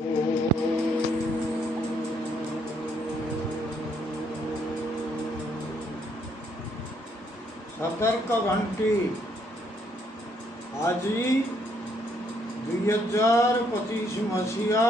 सतर्क घंटी आज 2025 मसीहा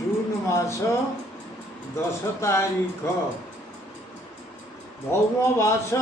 जून मास 10 तारीख भौमवास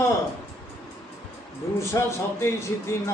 227 दिन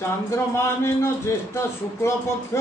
चांद्रमान ज्येष्ठ शुक्ल पक्ष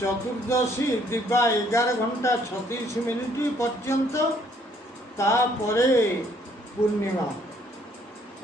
चतुर्दशी दिवा 11:36 पर्यंत तापरे पूर्णिमा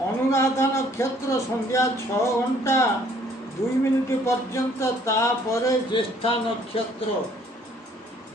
अनुराधा नक्षत्र संध्या 6:02 पर्यंत तापरे ज्येष्ठा नक्षत्र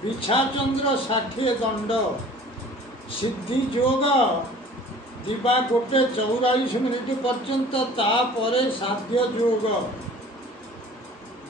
विछाचंद्र 60 दंड सिद्धि योग दिवा 1:44 पर्यंत तापरे साध्य योग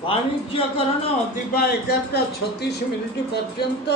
वाणिज्यकरण दिवा 11:36 पर्यंत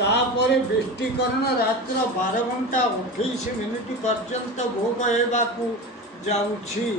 तापरे वृष्टिकरण रात्र 12:28 पर्यंत भोग हेबाकू जाउछि।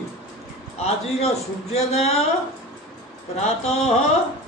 आजिर सूर्योदय प्रातः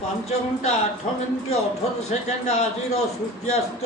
5:08 आजिर सूर्यास्त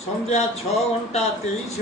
संध्या 6:23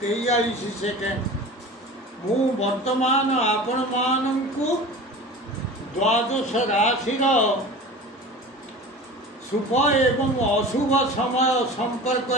43 मु वर्तमान आपण मानंकु द्वादश राशिर शुभ एवं अशुभ समय संपर्क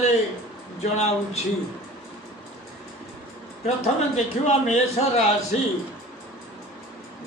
जनाऊछि। प्रथम देखिवा मेष राशि।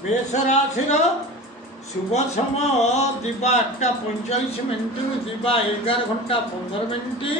मेष राशि शुभ समय दिवा 8:45 रु दिवा 11:15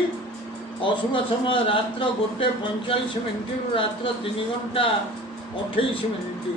अशुभ समय रात्र 1:45 रु रात्र 3:28।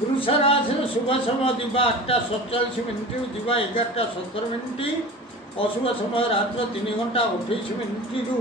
पुरुष राशि शुभ समय दिवा 8:47 रु दिवा 11:17 अशुभ समय रात्र 3:28 रु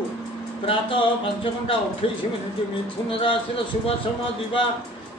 प्रातः 5:28। मिथुन राशि शुभ समय दिवा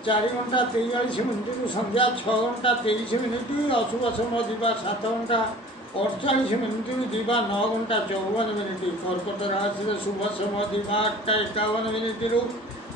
4:43 रु संध्या 6:23 अशुभ समय दिवा 7:48 रु दिवा 9:54। कर्कट राशि शुभ समय दिवा 8:51 रु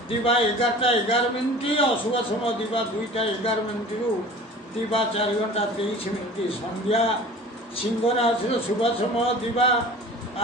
दिवा 11:11 अशुभ समय दिवा 2:11 रु दिवा 4:23 संध्या। सिंह राशि शुभ समय दिवा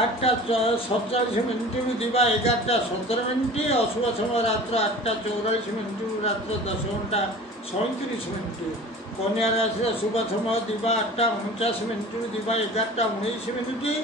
8:47 रु दिवा 11:17 अशुभ समय रात्र 8:44 रु रात्र 10:37। कन्या राशि शुभ समय दिवा 8:49 रु दिवा 11:19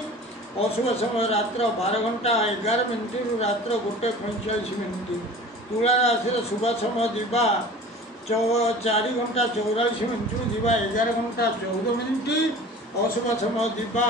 अशुभ समय रात्र 12:11 रु रात्र 1:45। तुला राशि शुभ समय दिवा 4:44 रु दिवा 11:14 अशुभ समय दिवा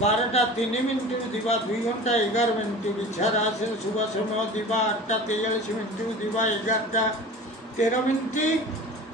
12:03 रु दिवा 2:11। वृषा राशि शुभ समय दिवा 8:43 रु दिवा 11:13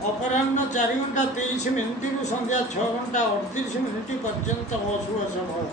अपराह्न 4:23 रु संध्या 6:38 पर्यंत अशुभ समय।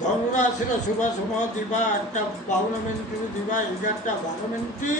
धनुराशि शुभ समय दिवा 8:52 रु दिवा 11:12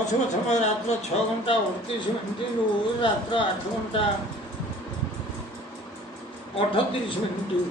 अशुभ समय रात्र 6:38 रु रात्र 8:38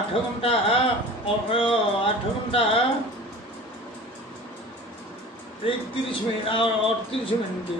8:31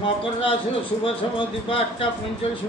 मकर राशि शुभ समय दिवा 8:45 रु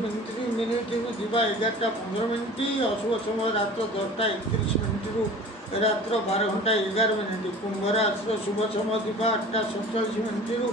दिवा 11:15 अशुभ समय रात्र 10:31 रु रात्र 12:11। कुंभ राशि शुभ समय दिवा 8:47 रु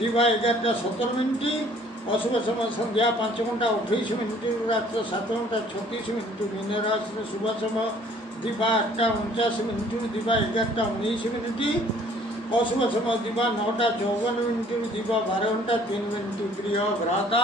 दिवा 11:17 अशुभ समय संध्या 5:28 रु रात्र 7:36। मीन राशि शुभ समय दिवा 8:49 रु दिवा 11:19 अशुभ समय दिवा 9:54 रु दिवा 12:03। प्रिय भ्राता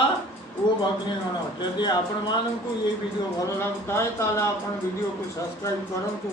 ओ भगिनीगण जदि आपण मानकु ये वीडियो भल लगता है ताले आपण वीडियो को सब्सक्राइब करंतु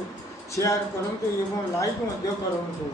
शेयर करंतु एवं लाइक मध्य करंतु।